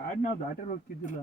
ಗಾಡಿ ನಾವು ದಾಟಲ್ಲಿ ಹೋಗ್ತಿದ್ದಿಲ್ಲ.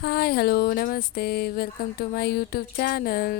ಹಾಯ್ ಹಲೋ ನಮಸ್ತೆ welcome to my YouTube channel.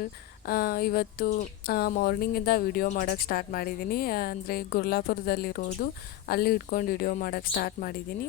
ಇವತ್ತು ಮಾರ್ನಿಂಗಿಂದ ವಿಡಿಯೋ ಮಾಡೋಕ್ಕೆ ಸ್ಟಾರ್ಟ್ ಮಾಡಿದ್ದೀನಿ. ಅಂದರೆ ಗುರ್ಲಾಪುರದಲ್ಲಿರೋದು, ಅಲ್ಲಿ ಇಟ್ಕೊಂಡು ವಿಡಿಯೋ ಮಾಡೋಕ್ಕೆ ಸ್ಟಾರ್ಟ್ ಮಾಡಿದ್ದೀನಿ.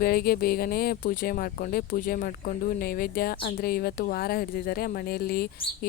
ಬೆಳಿಗ್ಗೆ ಬೇಗನೆ ಪೂಜೆ ಮಾಡಿಕೊಂಡು ನೈವೇದ್ಯ, ಅಂದರೆ ಇವತ್ತು ವಾರ ಹಿಡಿದಿದ್ದಾರೆ ಮನೆಯಲ್ಲಿ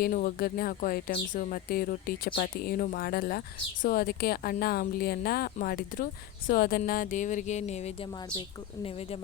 ಏನು ಒಗ್ಗರಣೆ ಹಾಕೋ ಐಟಮ್ಸು ಮತ್ತು ರೊಟ್ಟಿ ಚಪಾತಿ ಏನೂ ಮಾಡಲ್ಲ. ಸೊ ಅದಕ್ಕೆ ಅನ್ನ ಆಮ್ಲಿಯನ್ನು ಮಾಡಿದರು. ಸೊ ಅದನ್ನು ದೇವರಿಗೆ ನೈವೇದ್ಯ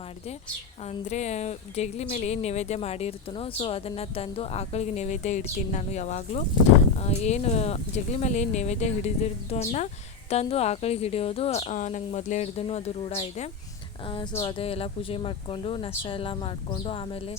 ಮಾಡಿದೆ. ಅಂದರೆ ಜಗಲಿ ಮೇಲೆ ಏನು ನೈವೇದ್ಯ ಮಾಡಿರ್ತೀನೋ ಸೊ ಅದನ್ನು ತಂದು ಆಕಳಿಗೆ ನೈವೇದ್ಯ ಇಡ್ತೀನಿ ನಾನು ಯಾವಾಗಲೂ. ಏನು ಜಗಲಿ ಮೇಲೆ ಏನು ನೈವೇದ್ಯ ಹಿಡಿದಿದ್ದನ್ನು ತಂದು ಆಕಳಿಗೆ ಹಿಡಿಯೋದು ನಂಗೆ ಮೊದಲೇ ಹಿಡ್ದು ಅದು ರೂಢ ಇದೆ. ಸೊ ಅದೇ ಎಲ್ಲ ಪೂಜೆ ಮಾಡಿಕೊಂಡು ನಾಷ್ಟ ಎಲ್ಲ ಮಾಡಿಕೊಂಡು ಆಮೇಲೆ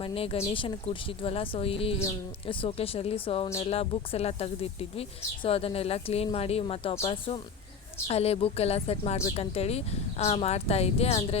ಮೊನ್ನೆ ಗಣೇಶನ ಕೂಡಿಸಿದ್ವಲ್ಲ, ಸೊ ಈ ಸೋಕೇಶಲ್ಲಿ ಸೊ ಅವನ್ನೆಲ್ಲ ಬುಕ್ಸ್ ಎಲ್ಲ ತೆಗೆದಿಟ್ಟಿದ್ವಿ. ಸೊ ಅದನ್ನೆಲ್ಲ ಕ್ಲೀನ್ ಮಾಡಿ ಮತ್ತು ವಾಪಸ್ಸು ಅಲ್ಲೇ ಬುಕ್ ಎಲ್ಲ ಸೆಟ್ ಮಾಡಬೇಕಂತೇಳಿ ಮಾಡ್ತಾಯಿದ್ದೆ. ಅಂದರೆ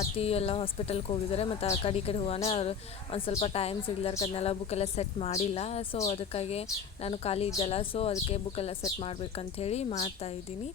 ಅತ್ತಿ ಎಲ್ಲ ಹಾಸ್ಪಿಟಲ್ಗೆ ಹೋಗಿದ್ದಾರೆ ಮತ್ತು ಆ ಕಡೆ ಹೋಗೋಣ ಅವರು ಒಂದು ಸ್ವಲ್ಪ ಟೈಮ್ ಸಿಗ್ಲಾರ್ಕ ಅದನ್ನೆಲ್ಲ ಬುಕ್ ಎಲ್ಲ ಸೆಟ್ ಮಾಡಿಲ್ಲ. ಸೊ ಅದಕ್ಕಾಗಿ ನಾನು ಖಾಲಿ ಇದ್ದಲ್ಲ, ಸೊ ಅದಕ್ಕೆ ಬುಕ್ ಎಲ್ಲ ಸೆಟ್ ಮಾಡಬೇಕಂಥೇಳಿ ಮಾಡ್ತಾಯಿದ್ದೀನಿ.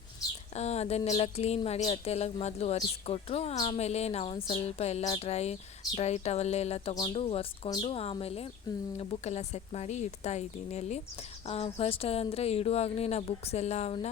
ಅದನ್ನೆಲ್ಲ ಕ್ಲೀನ್ ಮಾಡಿ ಅತ್ತೆ ಎಲ್ಲ ಮೊದಲು ಒರೆಸ್ಕೊಟ್ರು. ಆಮೇಲೆ ನಾವೊಂದು ಸ್ವಲ್ಪ ಎಲ್ಲ ಡ್ರೈ ಟವಲ್ಲೆಲ್ಲ ತೊಗೊಂಡು ಒರೆಸ್ಕೊಂಡು ಆಮೇಲೆ ಬುಕ್ ಎಲ್ಲ ಸೆಟ್ ಮಾಡಿ ಇಡ್ತಾಯಿದ್ದೀನಿ ಅಲ್ಲಿ. ಫಸ್ಟ್ ಅಂದರೆ ಇಡುವಾಗಲೇ ನಾ ಬುಕ್ಸ್ ಎಲ್ಲ ಅವನ್ನ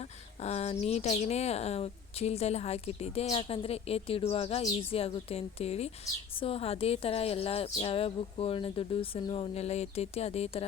ನೀಟಾಗಿಯೇ ಚೀಲದಲ್ಲಿ ಹಾಕಿಟ್ಟಿದ್ದೆ, ಯಾಕಂದರೆ ಎತ್ತಿಡುವಾಗ ಈಸಿ ಆಗುತ್ತೆ ಅಂತೇಳಿ. ಸೊ ಅದೇ ಥರ ಎಲ್ಲ ಯಾವ್ಯಾವ ಬುಕ್ಗಳನ್ನ ದೊಡ್ಡ ಸಣ್ಣ ಅವನ್ನೆಲ್ಲ ಎತ್ತೆತ್ತಿ ಅದೇ ಥರ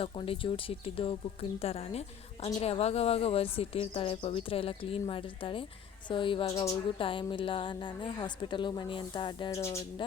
ತಗೊಂಡು ಜೋಡಿಸಿಟ್ಟಿದ್ದು ಬುಕ್ಕಿನ ಥರನೇ. ಅಂದರೆ ಅವಾಗವಾಗ ಒರೆಸಿಟ್ಟಿರ್ತಾಳೆ ಪವಿತ್ರ, ಎಲ್ಲ ಕ್ಲೀನ್ ಮಾಡಿರ್ತಾಳೆ. ಸೊ ಇವಾಗ ಅವ್ರಿಗೂ ಟೈಮ್ ಇಲ್ಲ, ನಾನು ಹಾಸ್ಪಿಟಲು ಮನೆ ಅಂತ ಅಡ್ಡಾಡೋದ್ರಿಂದ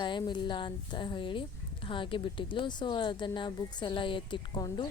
ಟೈಮ್ ಇಲ್ಲ ಅಂತ ಹೇಳಿ ಹಾಗೆ ಬಿಟ್ಟಿದ್ಲು. ಸೊ ಅದನ್ನು ಬುಕ್ಸ್ ಎಲ್ಲ ಎತ್ತಿಟ್ಕೊಂಡು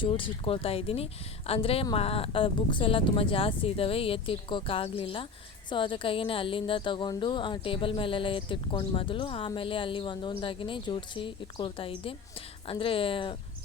ಜೋಡಿಸಿಟ್ಕೊಳ್ತಾ ಇದ್ದೀನಿ. ಅಂದರೆ ಬುಕ್ಸ್ ಎಲ್ಲ ತುಂಬ ಜಾಸ್ತಿ ಇದ್ದಾವೆ, ಎತ್ತಿಟ್ಕೋಕ್ಕಾಗಲಿಲ್ಲ. ಸೊ ಅದಕ್ಕಾಗಿಯೇ ಅಲ್ಲಿಂದ ತಗೊಂಡು ಟೇಬಲ್ ಮೇಲೆಲ್ಲ ಎತ್ತಿಟ್ಕೊಂಡು ಮೊದಲು ಆಮೇಲೆ ಅಲ್ಲಿ ಒಂದೊಂದಾಗಿಯೇ ಜೋಡಿಸಿ ಇಟ್ಕೊಳ್ತಾ ಇದ್ದೆ. ಅಂದರೆ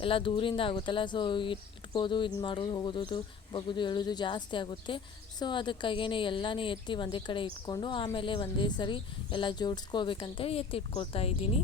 ಎಲ್ಲ ದೂರಿಂದ ಆಗುತ್ತಲ್ಲ, ಸೊ ಇಟ್ಕೋದು ಇದು ಮಾಡೋದು ಹೋಗೋದು ಬಗ್ಗೋದು ಎಳೋದು ಜಾಸ್ತಿ ಆಗುತ್ತೆ. ಸೊ ಅದಕ್ಕಾಗಿಯೇ ಎಲ್ಲನೇ ಎತ್ತಿ ಒಂದೇ ಕಡೆ ಇಟ್ಕೊಂಡು ಆಮೇಲೆ ಒಂದೇ ಸರಿ ಎಲ್ಲ ಜೋಡಿಸ್ಕೊಳ್ಬೇಕಂತೇಳಿ ಎತ್ತಿಟ್ಕೊಳ್ತಾ ಇದ್ದೀನಿ.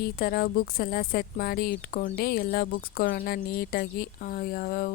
ಈ ಥರ ಬುಕ್ಸ್ ಎಲ್ಲ ಸೆಟ್ ಮಾಡಿ ಇಟ್ಕೊಂಡೆ. ಎಲ್ಲ ಬುಕ್ಸ್ಗಳನ್ನ ನೀಟಾಗಿ ಯಾವ್ಯಾವ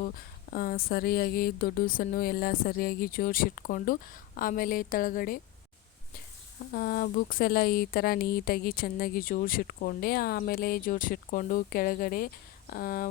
ಸರಿಯಾಗಿ ದೊಡ್ಡ ಸಣ್ಣ ಎಲ್ಲ ಸರಿಯಾಗಿ ಜೋಡಿಸಿಟ್ಕೊಂಡು ಆಮೇಲೆ ಕೆಳಗಡೆ ಬುಕ್ಸ್ ಎಲ್ಲ ಈ ಥರ ನೀಟಾಗಿ ಚೆನ್ನಾಗಿ ಜೋಡಿಸಿಟ್ಕೊಂಡೆ. ಆಮೇಲೆ ಜೋಡಿಸಿಟ್ಕೊಂಡು ಕೆಳಗಡೆ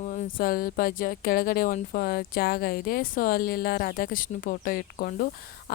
ಒಂದು ಸ್ವಲ್ಪ ಕೆಳಗಡೆ ಒಂದು ಜಾಗ ಇದೆ. ಸೊ ಅಲ್ಲೆಲ್ಲ ರಾಧಾಕೃಷ್ಣ ಫೋಟೋ ಇಟ್ಕೊಂಡು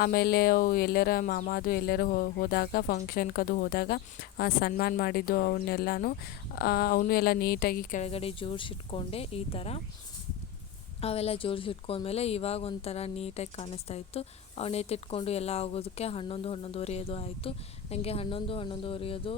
ಆಮೇಲೆ ಅವು ಎಲ್ಲರ ಮಾಮಾದು ಎಲ್ಲರೂ ಹೋದಾಗ ಫಂಕ್ಷನ್ಗದು ಹೋದಾಗ ಸನ್ಮಾನ ಮಾಡಿದ್ದು ಅವನ್ನೆಲ್ಲನೂ ಅವನು ಎಲ್ಲ ನೀಟಾಗಿ ಕೆಳಗಡೆ ಜೋಡಿಸಿಟ್ಕೊಂಡೆ. ಈ ಥರ ಅವೆಲ್ಲ ಜೋಡಿಸಿಟ್ಕೊಂಡ್ಮೇಲೆ ಇವಾಗ ಒಂಥರ ನೀಟಾಗಿ ಕಾಣಿಸ್ತಾ ಇತ್ತು. ಅವನ್ನ ಎತ್ತಿಟ್ಕೊಂಡು ಎಲ್ಲ ಆಗೋದಕ್ಕೆ 11:11 ಅದು ಆಯಿತು. ನನಗೆ 11:11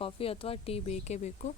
ಕಾಫಿ ಅಥವಾ ಟೀ ಬೇಕೇ ಬೇಕು.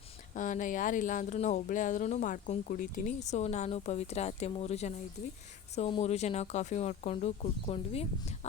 ನಾ ಯಾರಿಲ್ಲ ಅಂದರೂ ನಾ ಒಬ್ಬಳೇ ಆದ್ರೂ ಮಾಡ್ಕೊಂಡು ಕುಡಿತೀನಿ. ಸೊ ನಾನು ಪವಿತ್ರ ಅತ್ತೆ 3 ಜನ ಇದ್ವಿ. ಸೊ 3 ಜನ ಕಾಫಿ ಮಾಡಿಕೊಂಡು ಕುಡ್ಕೊಂಡ್ವಿ.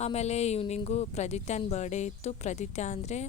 ಆಮೇಲೆ ಈವ್ನಿಂಗು ಪ್ರದಿತ್ಯನ ಬರ್ಡೇ ಇತ್ತು. ಪ್ರದಿತ್ಯ ಅಂದರೆ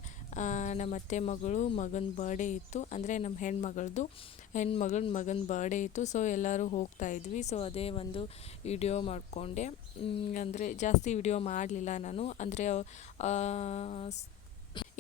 ನಮ್ಮ ಅತ್ತೆ ಮಗನ ಬರ್ಡೇ ಇತ್ತು, ಅಂದರೆ ನಮ್ಮ ಮಗನ ಬರ್ಡೇ ಇತ್ತು. ಸೊ ಎಲ್ಲರೂ ಹೋಗ್ತಾ ಇದ್ವಿ. ಸೊ ಅದೇ ಒಂದು ವಿಡಿಯೋ ಮಾಡಿಕೊಂಡೆ. ಅಂದರೆ ಜಾಸ್ತಿ ವಿಡಿಯೋ ಮಾಡಲಿಲ್ಲ ನಾನು. ಅಂದರೆ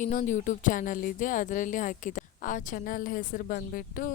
ಇನ್ನೊಂದು ಯೂಟ್ಯೂಬ್ ಚಾನಲ್ ಇದೆ, ಅದರಲ್ಲಿ ಹಾಕಿದ್ದೆ. ಆ ಚಾನಲ್ ಹೆಸರು ಬಂದುಬಿಟ್ಟು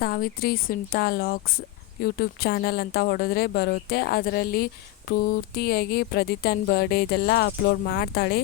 Savitri Sunita logs YouTube channel ಅಂತ ಹೊಡೆದ್ರೆ ಬರುತ್ತೆ. ಅದರಲ್ಲಿ ಪೂರ್ತಿಯಾಗಿ ಪ್ರದಿತ್ಯನ ಬರ್ಡೇ ಇದೆಲ್ಲ ಅಪ್ಲೋಡ್ ಮಾಡ್ತಾಳೆ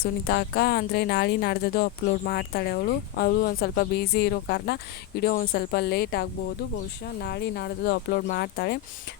ಸುನಿತಾ ಅಕ್ಕ. ಅಂದರೆ ನಾಳೆ ನಾಡ್ದು ಅಪ್ಲೋಡ್ ಮಾಡ್ತಾಳೆ ಅವಳು ಒಂದು ಸ್ವಲ್ಪ ಬ್ಯುಸಿ ಇರೋ ಕಾರಣ ವಿಡಿಯೋ ಒಂದು ಸ್ವಲ್ಪ ಲೇಟ್ ಆಗ್ಬೋದು, ಬಹುಶಃ ನಾಳೆ ನಾಡ್ದು ಅಪ್ಲೋಡ್ ಮಾಡ್ತಾಳೆ.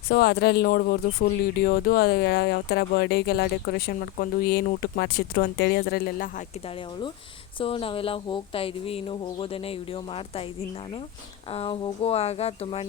ಸೊ ಅದರಲ್ಲಿ ನೋಡ್ಬೋದು ಫುಲ್ ವಿಡಿಯೋದು, ಅದು ಯಾವ ಥರ ಬರ್ಡೇಗೆಲ್ಲ ಡೆಕೋರೇಷನ್ ಮಾಡ್ಕೊಂಡು ಏನು ಊಟಕ್ಕೆ ಮಾಡಿಸಿದ್ರು ಅಂತೇಳಿ ಅದರಲ್ಲೆಲ್ಲ ಹಾಕಿದ್ದಾಳೆ ಅವಳು. ಸೊ ನಾವೆಲ್ಲ ಹೋಗ್ತಾ ಇದ್ವಿ, ಇನ್ನು ಹೋಗೋದೇ ವಿಡಿಯೋ ಮಾಡ್ತಾ ಇದ್ದೀನಿ ನಾನು. ಹೋಗುವಾಗ ತುಂಬಾ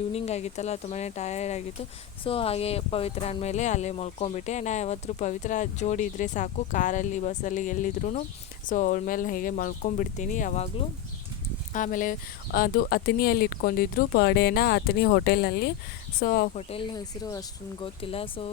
ಈವ್ನಿಂಗ್ ಆಗಿತ್ತಲ್ಲ, ತುಂಬಾ ಟಯರ್ಡ್ ಆಗಿತ್ತು. ಸೊ ಹಾಗೆ ಪವಿತ್ರ ಅಂದಮೇಲೆ ಅಲ್ಲೇ ಮಲ್ಕೊಂಡ್ಬಿಟ್ಟೆ. ನಾ ಯಾವತ್ತೂ ಪವಿತ್ರ ಜೋಡಿ ಇದ್ದರೆ ಸಾಕು, ಕಾರಲ್ಲಿ ಬಸ್ಸಲ್ಲಿ ಎಲ್ಲಿದ್ರೂ ಸೊ ಅವಳ ಮೇಲೆ ಹೇಗೆ ಮಲ್ಕೊಂಡ್ಬಿಡ್ತೀನಿ ಯಾವಾಗಲೂ. ಆಮೇಲೆ ಅದು ಅತನಿಯಲ್ಲಿ ಇಟ್ಕೊಂಡಿದ್ರು ಬರ್ಡೇನ, ಅತನಿ ಹೋಟೆಲಲ್ಲಿ. ಸೊ ಆ ಹೋಟೆಲ್ ಹೆಸರು ಅಷ್ಟೊಂದು ಗೊತ್ತಿಲ್ಲ. ಸೊ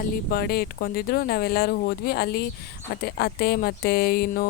ಅಲ್ಲಿ ಬರ್ಡೇ ಇಟ್ಕೊಂಡಿದ್ರು, ನಾವೆಲ್ಲರೂ ಹೋದ್ವಿ ಅಲ್ಲಿ. ಮತ್ತು ಅತ್ತೆ ಮತ್ತು ಇನ್ನು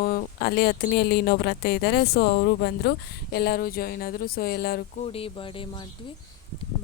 ಅಲ್ಲಿ ಅತನಿಯಲ್ಲಿ ಇನ್ನೊಬ್ರು ಅತ್ತೆ ಇದ್ದಾರೆ, ಸೊ ಅವರು ಬಂದರು, ಎಲ್ಲರೂ ಜಾಯಿನ್ ಆದರು. ಸೊ ಎಲ್ಲರೂ ಕೂಡಿ ಬರ್ಡೇ ಮಾಡಿದ್ವಿ.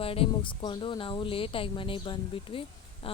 ಬರ್ಡೇ ಮುಗಿಸ್ಕೊಂಡು ನಾವು ಲೇಟಾಗಿ ಮನೆಗೆ ಬಂದುಬಿಟ್ವಿ.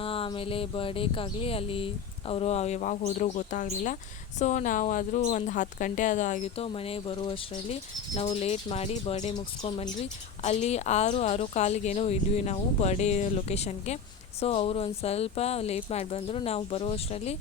ಆಮೇಲೆ ಬರ್ಡೇಗಾಗಲಿ ಅಲ್ಲಿ ಅವರು ಯಾವಾಗ ಹೋದರೂ ಗೊತ್ತಾಗಲಿಲ್ಲ. ಸೊ ನಾವಾದರೂ ಒಂದು 10 ಗಂಟೆ ಅದು ಆಗಿತ್ತು ಮನೆಗೆ ಬರುವಷ್ಟರಲ್ಲಿ. ನಾವು ಲೇಟ್ ಮಾಡಿ ಬರ್ಡೇ ಮುಗಿಸ್ಕೊಂಡ್ಬಂದ್ವಿ. ಅಲ್ಲಿ 6-6:15 ಇದ್ವಿ ನಾವು ಬರ್ಡೇ ಲೊಕೇಶನ್ಗೆ. ಸೊ ಅವರು ಒಂದು ಸ್ವಲ್ಪ ಲೇಟ್ ಮಾಡಿ ಬಂದರು. ನಾವು ಬರುವಷ್ಟರಲ್ಲಿ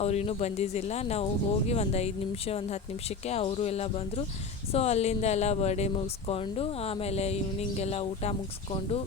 ಅವ್ರು ಇನ್ನೂ ಬಂದಿದ್ದಿಲ್ಲ. ನಾವು ಹೋಗಿ ಒಂದು 5 ನಿಮಿಷ, ಒಂದು 10 ನಿಮಿಷಕ್ಕೆ ಅವರು ಎಲ್ಲ ಬಂದರು. ಸೊ ಅಲ್ಲಿಂದ ಎಲ್ಲ ಬರ್ಡೇ ಮುಗಿಸ್ಕೊಂಡು ಆಮೇಲೆ ಈವ್ನಿಂಗೆಲ್ಲ ಊಟ ಮುಗಿಸ್ಕೊಂಡು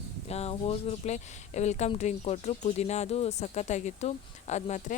ಹೋದ್ರಪ್ಲೆ ವೆಲ್ಕಮ್ ಡ್ರಿಂಕ್ ಕೊಟ್ಟರು, ಪುದೀನ, ಅದು ಸಖತ್ತಾಗಿತ್ತು. ಅದು ಮಾತ್ರ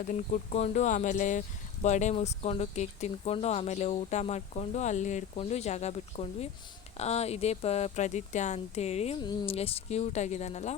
ಅದನ್ನು ಕುಟ್ಕೊಂಡು ಆಮೇಲೆ ಬರ್ಡೇ ಮುಗಿಸ್ಕೊಂಡು ಕೇಕ್ ತಿಂದ್ಕೊಂಡು ಆಮೇಲೆ ಊಟ ಮಾಡಿಕೊಂಡು ಅಲ್ಲಿ ಹಿಡ್ಕೊಂಡು ಜಾಗ ಬಿಟ್ಕೊಂಡ್ವಿ. ಇದೇ ಪ್ರದಿತ್ಯ ಅಂಥೇಳಿ, ಎಷ್ಟು ಕ್ಯೂಟಾಗಿದ್ದಾನಲ್ಲ.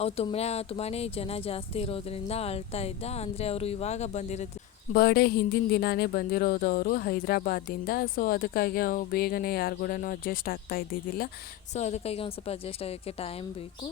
ಅವ್ರು ತುಂಬಾ ಜನ ಜಾಸ್ತಿ ಇರೋದ್ರಿಂದ ಅಳ್ತಾ ಇದ್ದ. ಅಂದರೆ ಅವರು ಇವಾಗ ಬಂದಿರೋದು, ಬರ್ಡೇ ಹಿಂದಿನ ದಿನಾನೇ ಬಂದಿರೋದು ಅವರು ಹೈದ್ರಾಬಾದಿಂದ. ಸೊ ಅದಕ್ಕಾಗಿ ಅವ್ರು ಬೇಗನೆ ಯಾರು ಕೂಡ ಅಡ್ಜಸ್ಟ್ ಆಗ್ತಾ ಇದ್ದಿದ್ದಿಲ್ಲ. ಸೊ ಅದಕ್ಕಾಗಿ ಒಂದು ಸ್ವಲ್ಪ ಅಡ್ಜಸ್ಟ್ ಆಗೋಕ್ಕೆ ಟೈಮ್ ಬೇಕು.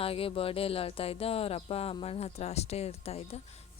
ಹಾಗೆ ಬರ್ಡೇ ಎಲ್ಲ ಅಳ್ತಾ ಇದ್ದ, ಅವ್ರ ಅಪ್ಪ ಅಮ್ಮನ ಹತ್ರ ಅಷ್ಟೇ ಇರ್ತಾಯಿದ್ದ.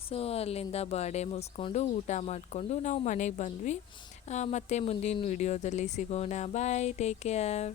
ಸೊ ಅಲ್ಲಿಂದ ಬರ್ಡೇ ಮುಗಿಸ್ಕೊಂಡು ಊಟ ಮಾಡಿಕೊಂಡು ನಾವು ಮನೆಗೆ ಬಂದ್ವಿ. ಮತ್ತು ಮುಂದಿನ ವಿಡಿಯೋದಲ್ಲಿ ಸಿಗೋಣ. ಬಾಯ್, ಟೇಕ್ ಕೇರ್.